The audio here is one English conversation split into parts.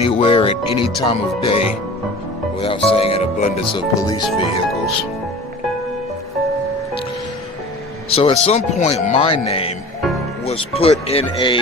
anywhere at any time of day without seeing an abundance of police vehicles. So at some point, my name was put in a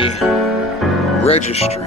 registry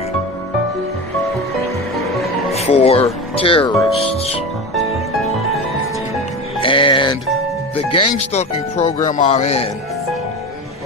for terrorists. And the gang-stalking program I'm in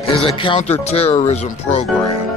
is a counterterrorism program.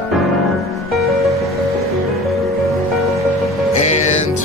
And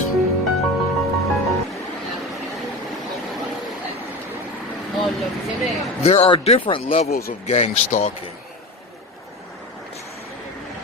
there are different levels of gang-stalking.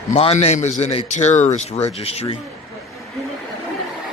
My name is in a terrorist registry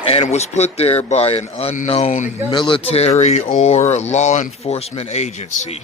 and was put there by an unknown military or law enforcement agency.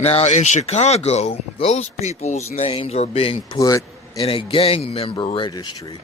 Now in Chicago, those people's names are being put in a gang member registry.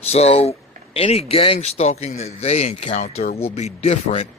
So any gang stalking that they encounter will be different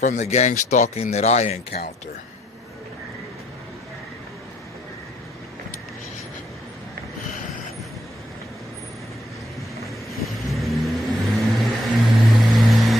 from the gang stalking that I encounter.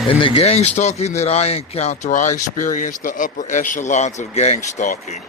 In the gang stalking that I encounter, I experience the upper echelons of gang stalking.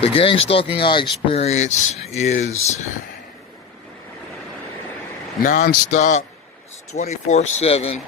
The gang stalking I experience is non-stop, 24/7.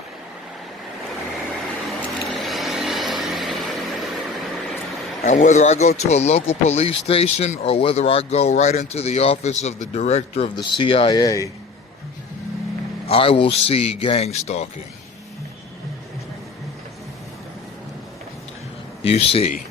And whether I go to a local police station or whether I go right into the office of the director of the CIA, I will see gang stalking. You see,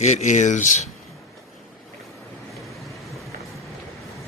it is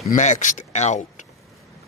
maxed out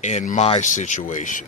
in my situation.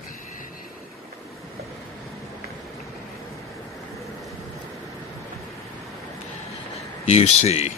You see.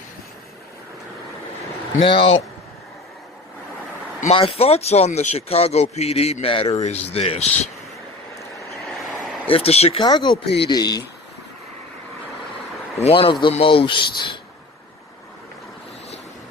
Now, my thoughts on the Chicago PD matter is this. If the Chicago PD, one of the most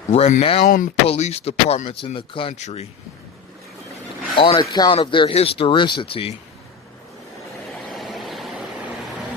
renowned police departments in the country, on account of their historicity,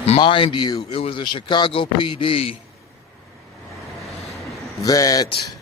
mind you, it was the Chicago PD that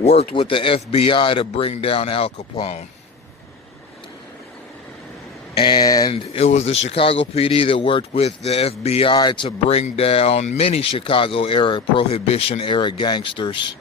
worked with the FBI to bring down Al Capone. And it was the Chicago PD that worked with the FBI to bring down many Chicago-era, Prohibition-era gangsters.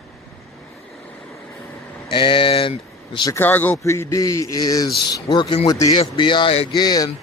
And the Chicago PD is working with the FBI again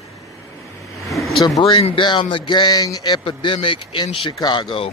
to bring down the gang epidemic in Chicago.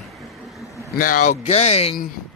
Now, gang,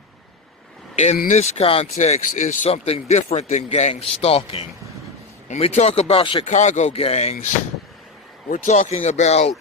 in this context, is something different than gang stalking. When we talk about Chicago gangs, we're talking about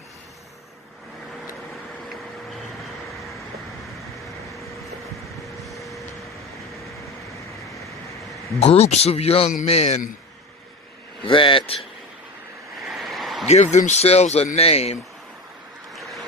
groups of young men that give themselves a name,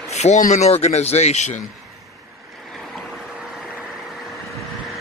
form an organization,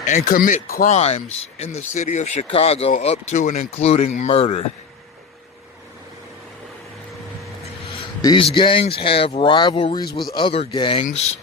and commit crimes in the city of Chicago up to and including murder. These gangs have rivalries with other gangs,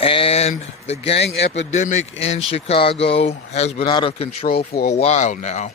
and the gang epidemic in Chicago has been out of control for a while now.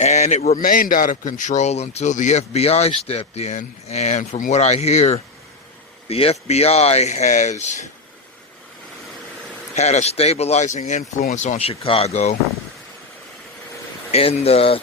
And it remained out of control until the FBI stepped in, and from what I hear, the FBI has had a stabilizing influence on Chicago. In the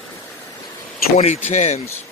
2010s,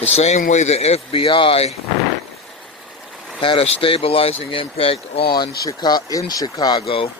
the same way the FBI had a stabilizing impact on Chicago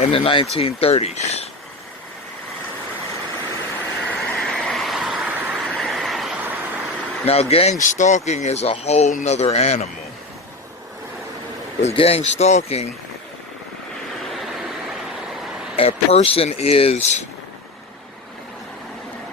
in the 1930s. Now, gang stalking is a whole nother animal. With gang stalking, a person is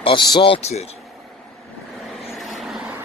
assaulted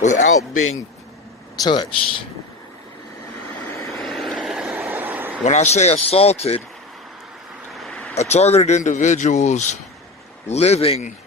without being touched. When I say assaulted, A targeted individual's living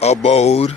abode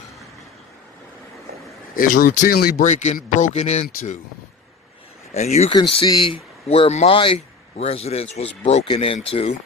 is routinely broken into. And you can see where my residence was broken into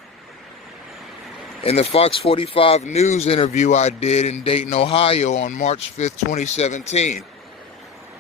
in the Fox 45 News interview I did in Dayton, Ohio on March 5th, 2017.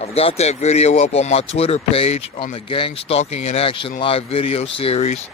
I've got that video up on my Twitter page on the Gang-stalking in Action live video series,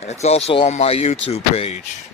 and it's also on my YouTube page.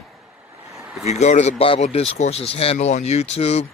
If you go to the Bible Discourses handle on YouTube,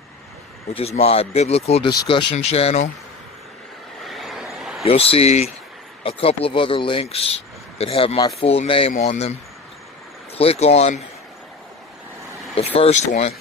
which is my biblical discussion channel, you'll see a couple of other links that have my full name on them. Click on the first one,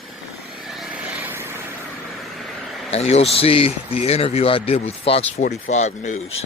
and you'll see the interview I did with Fox 45 News.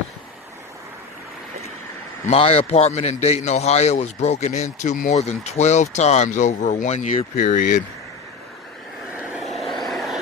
My apartment in Dayton, Ohio was broken into more than 12 times over a 1-year period.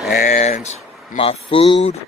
And my food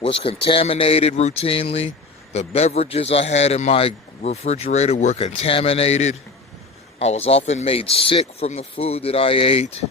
was contaminated routinely. The beverages I had in my refrigerator were contaminated. I was often made sick from the food that I ate.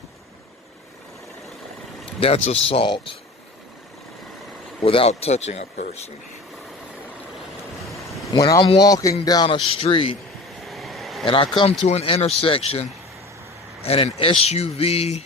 That's assault without touching a person. When I'm walking down a street and I come to an intersection and an SUV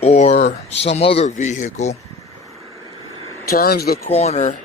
or some other vehicle turns the corner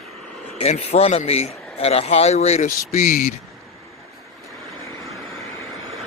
in front of me at a high rate of speed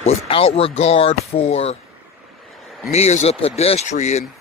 without regard for me as a pedestrian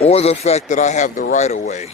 or the fact that I have the right of way,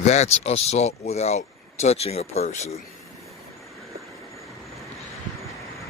that's assault without touching a person.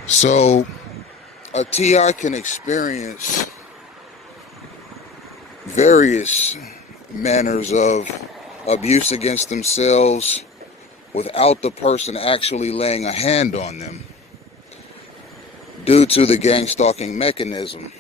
So a TI can experience various manners of abuse against themselves without the person actually laying a hand on them due to the gang-stalking mechanism.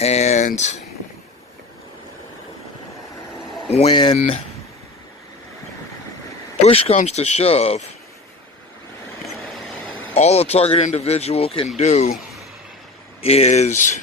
And when push comes to shove, all a target individual can do is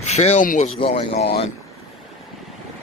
film what's going on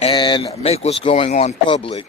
and make what's going on public.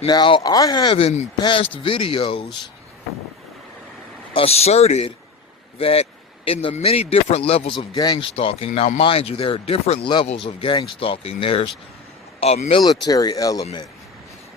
Now, I have in past videos asserted that in the many different levels of gang stalking, now mind you, there are different levels of gang stalking. There's a military element.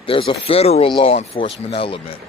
There's a federal law enforcement element.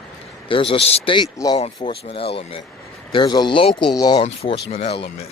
There's a state law enforcement element. There's a local law enforcement element.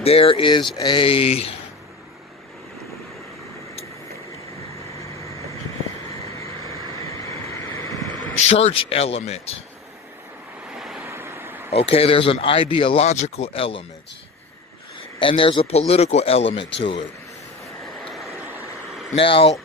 There is a church element. Okay, there's an ideological element. And there's a political element to it. Now,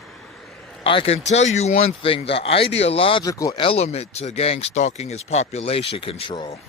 I can tell you one thing, the ideological element to gang stalking is population control.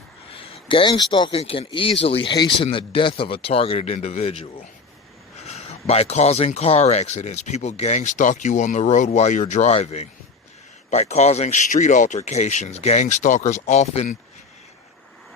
Gang stalking can easily hasten the death of a targeted individual by causing car accidents. People gang stalk you on the road while you're driving. By causing street altercations, gang stalkers often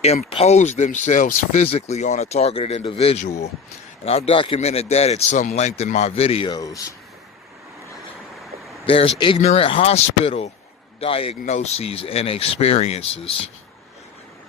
impose themselves physically on a targeted individual. And I've documented that at some length in my videos. There's ignorant hospital diagnoses and experiences,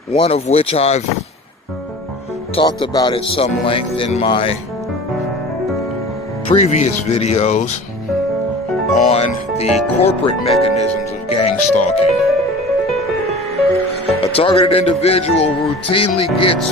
one of which I've talked about at some length in my previous videos on the corporate mechanisms of gang stalking. A targeted individual routinely gets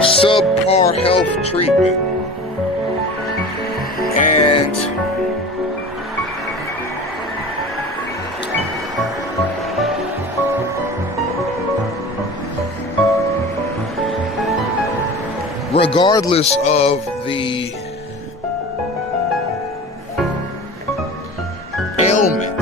subpar health treatment, and regardless of the ailment,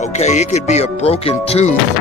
okay, it could be a broken tooth,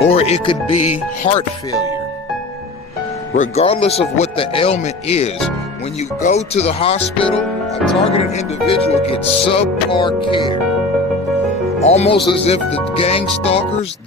or it could be heart failure, regardless of what the ailment is. When you go to the hospital, a targeted individual gets subpar care. Almost as if the gang stalkers,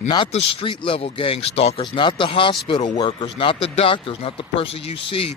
not the street level gang stalkers, not the hospital workers, not the doctors, not the person you see,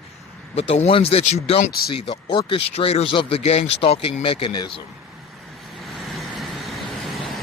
but the ones that you don't see, the orchestrators of the gang stalking mechanism,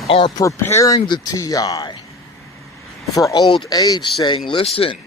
are preparing the TI for old age, saying, listen,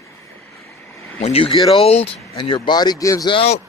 when you get old and your body gives out,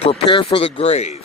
prepare for the grave.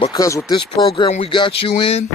Because with this program we got you in,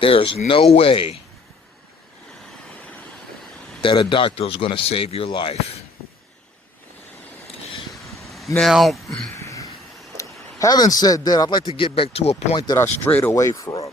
there's no way that a doctor is going to save your life. Now, having said that, I'd like to get back to a point that I strayed away from.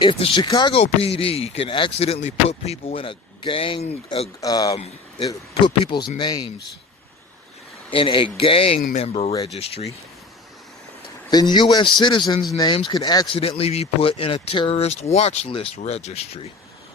If the Chicago PD can accidentally put people in a gang, put people's names in a gang member registry, then U.S. citizens' names can accidentally be put in a terrorist watch list registry,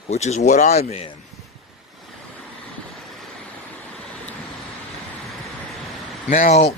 which is what I'm in. Now,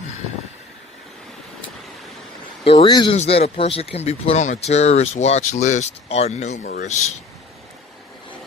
the reasons that a person can be put on a terrorist watch list are numerous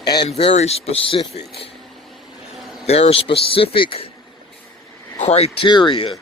and very specific. There are specific criteria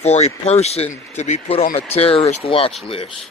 for a person to be put on a terrorist watch list.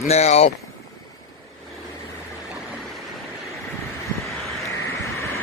Now,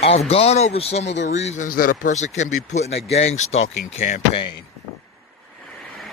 I've gone over some of the reasons that a person can be put in a gang stalking campaign.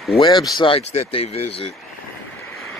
Websites that they visit,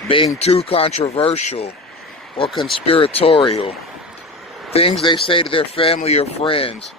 being too controversial or conspiratorial. Things they say to their family or friends,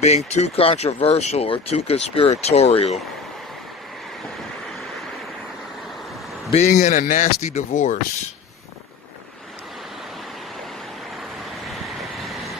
being too controversial or too conspiratorial. Being in a nasty divorce.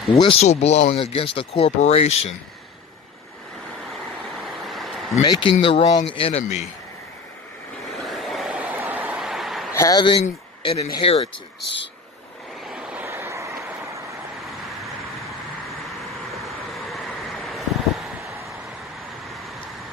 Whistleblowing against a corporation. Making the wrong enemy. Having an inheritance.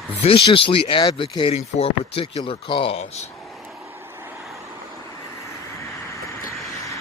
Viciously advocating for a particular cause.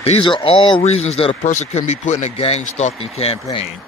These are all reasons that a person can be put in a gang stalking campaign.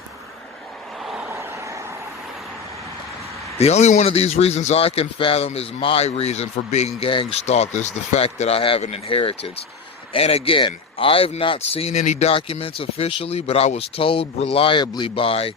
The only one of these reasons I can fathom is my reason for being gang stalked, is the fact that I have an inheritance. And again, I have not seen any documents officially, but I was told reliably by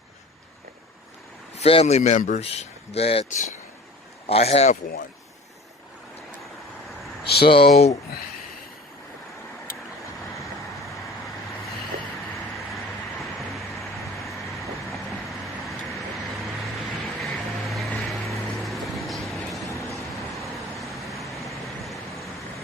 family members that I have one. So,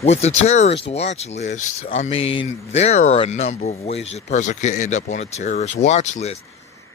with the terrorist watch list, I mean, there are a number of ways this person can end up on a terrorist watch list.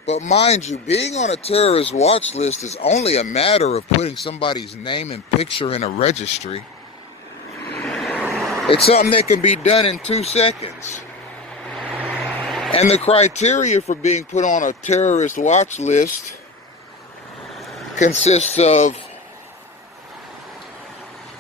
But mind you, being on a terrorist watch list is only a matter of putting somebody's name and picture in a registry. It's something that can be done in 2 seconds. And the criteria for being put on a terrorist watch list consists of,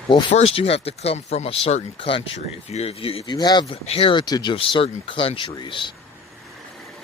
well, first you have to come from a certain country. If you have heritage of certain countries,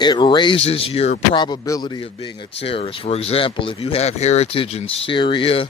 it raises your probability of being a terrorist. For example, if you have heritage in Syria,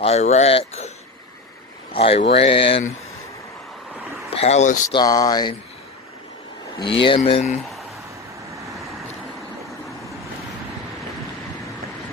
Iraq, Iran, Palestine, Yemen,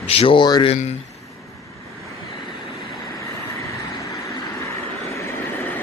Jordan,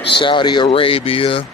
Saudi Arabia,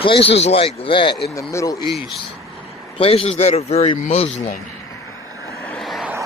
places like that in the Middle East, places that are very Muslim,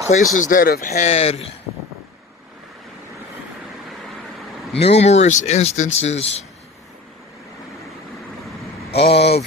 places that have had numerous instances of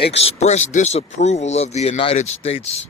expressed disapproval of the United States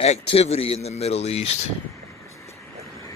activity in the Middle East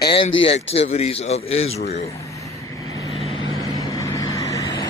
and the activities of Israel.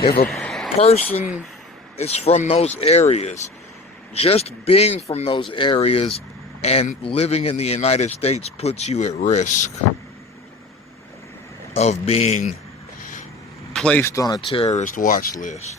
If a person is from those areas, just being from those areas and living in the United States puts you at risk of being placed on a terrorist watch list.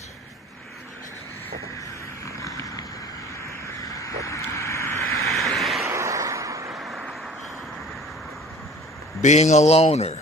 Being a loner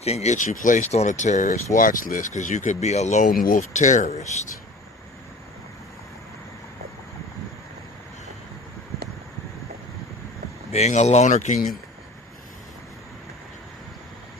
can get you placed on a terrorist watch list because you could be a lone wolf terrorist. Being a loner can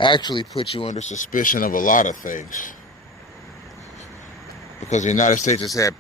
actually put you under suspicion of a lot of things, because the United States has had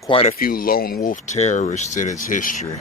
quite a few lone wolf terrorists in its history.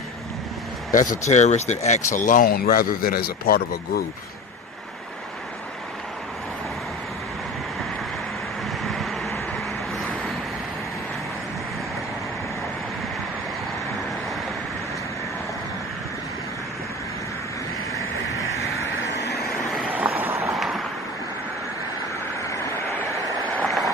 That's a terrorist that acts alone rather than as a part of a group.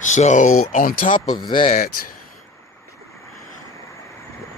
So on top of that,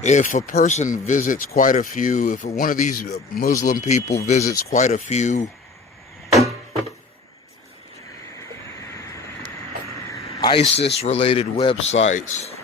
if a person visits quite a few, if one of these Muslim people visits quite a few ISIS-related websites,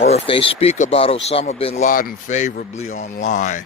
or if they speak about Osama bin Laden favorably online,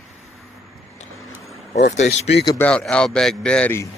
or if they speak about al-Baghdadi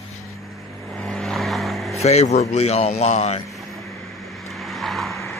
favorably online,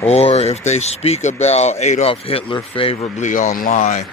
or if they speak about Adolf Hitler favorably online,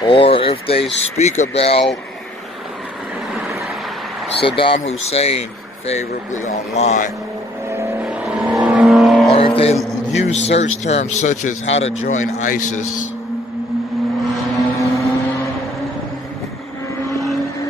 or if they speak about Saddam Hussein favorably online, or if they use search terms such as how to join ISIS,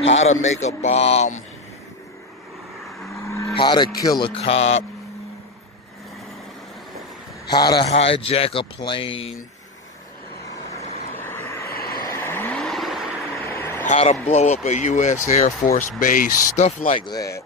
how to make a bomb, how to kill a cop, how to hijack a plane, how to blow up a U.S. Air Force base, stuff like that.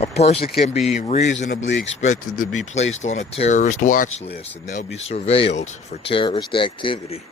A person can be reasonably expected to be placed on a terrorist watch list, and they'll be surveilled for terrorist activity.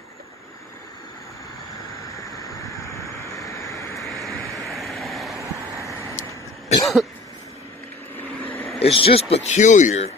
It's just peculiar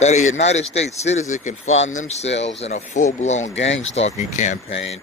that a United States citizen can find themselves in a full-blown gang-stalking campaign,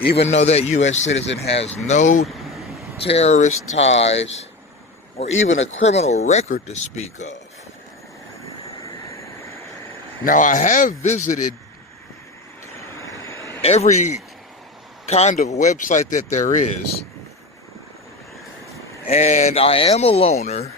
even though that U.S. citizen has no terrorist ties or even a criminal record to speak of. Now, I have visited every kind of website that there is, and I am a loner.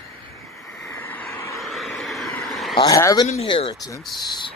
I have an inheritance.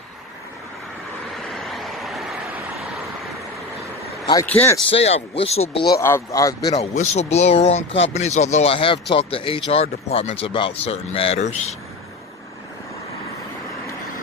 I can't say I've been a whistleblower on companies, although I have talked to HR departments about certain matters.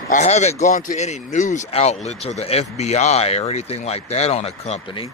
I haven't gone to any news outlets or the FBI or anything like that on a company.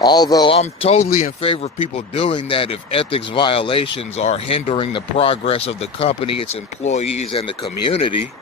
Although I'm totally in favor of people doing that if ethics violations are hindering the progress of the company, its employees, and the community.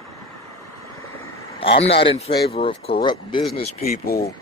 I'm not in favor of corrupt business people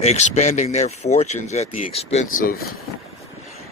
expending their fortunes at the expense of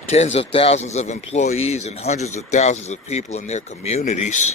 tens of thousands of employees and hundreds of thousands of people in their communities.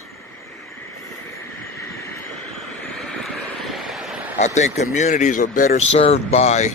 I think communities are better served by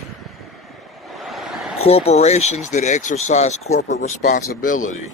corporations that exercise corporate responsibility.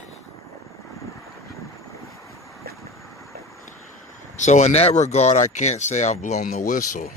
So in that regard, I can't say I've blown the whistle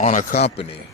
on a company.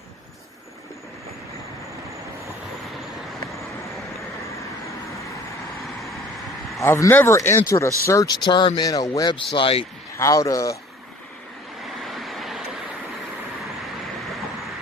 I've never entered a search term in a website how to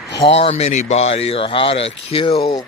harm anybody or how to kill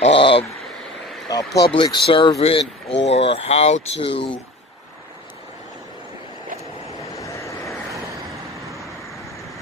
a public servant or how to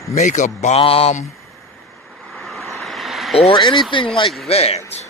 make a bomb or anything like that.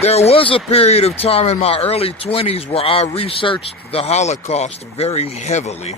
There was a period of time in my early 20s where I researched the Holocaust very heavily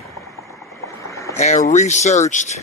and researched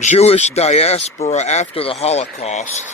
Jewish diaspora after the Holocaust.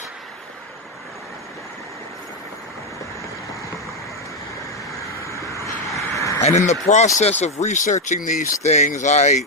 And in the process of researching these things, I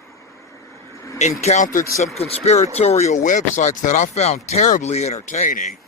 encountered some conspiratorial websites that I found terribly entertaining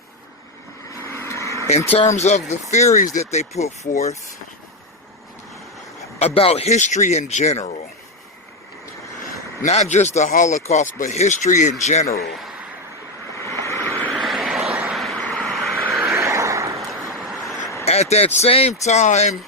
in terms of the theories that they put forth about history in general. Not just the Holocaust, but history in general. At that same time,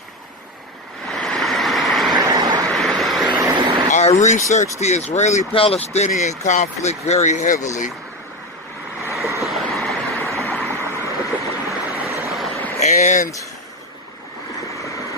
I researched the Israeli-Palestinian conflict very heavily. And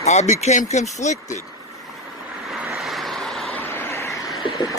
I became conflicted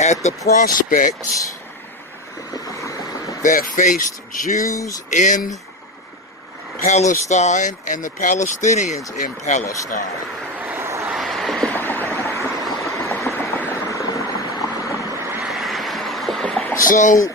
at the prospects that faced Jews in Palestine and the Palestinians in Palestine. So,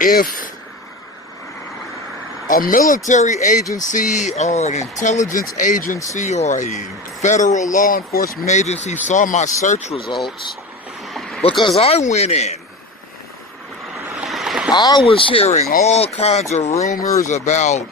if a military agency or an intelligence agency or a federal law enforcement agency saw my search results, because I went in, I was hearing all kinds of rumors about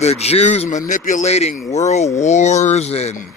the Jews manipulating world wars and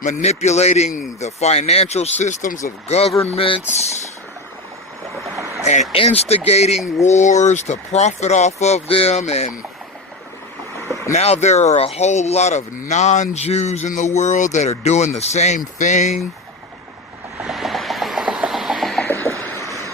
manipulating the financial systems of governments and instigating wars to profit off of them. And now there are a whole lot of non-Jews in the world that are doing the same thing,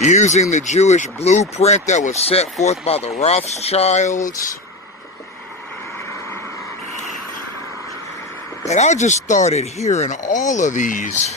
using the Jewish blueprint that was set forth by the Rothschilds. And I just started hearing all of these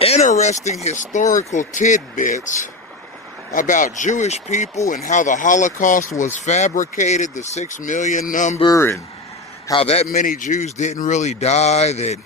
interesting historical tidbits about Jewish people and how the Holocaust was fabricated, the 6 million number, and how that many Jews didn't really die, that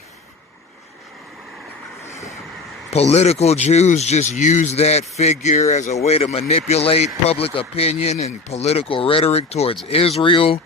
political Jews just used that figure as a way to manipulate public opinion and political rhetoric towards Israel.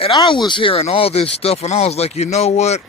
And I was hearing all this stuff, and I was like, you know what?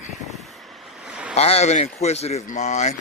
I have an inquisitive mind.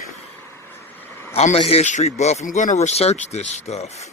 I'm a history buff. I'm going to research this stuff.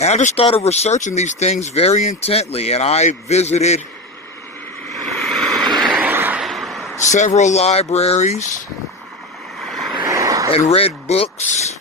And I just started researching these things very intently, and I visited several libraries and read books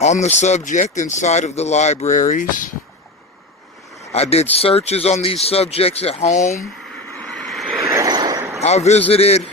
on the subject inside of the libraries. I did searches on these subjects at home. I visited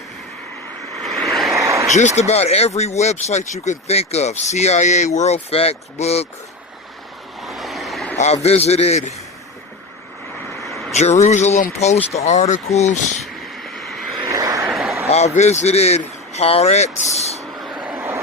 just about every website you can think of. CIA World Facts Book. I visited Jerusalem Post articles. I visited Haaretz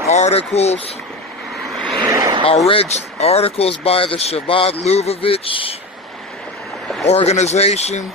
articles. I read articles by the Shabbat Lubavitch organization.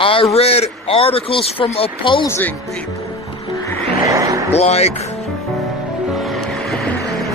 I read articles from opposing people, like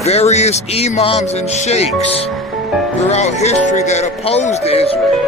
various imams and sheikhs throughout history that opposed Israel.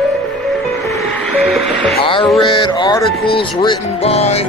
I read articles written by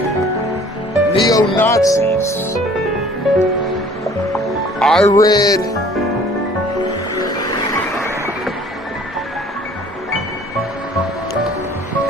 neo-Nazis. I read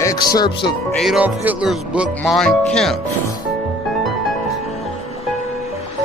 excerpts of Adolf Hitler's book Mein Kampf.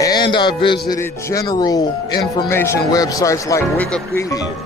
And I visited general information websites like Wikipedia.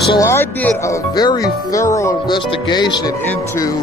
So I did a very thorough investigation into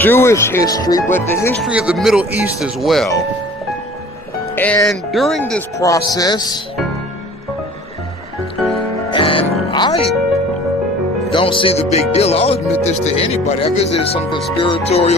Jewish history, but the history of the Middle East as well. And during this process, and I don't see the big deal. I'll admit this to anybody. I visited some conspiratorial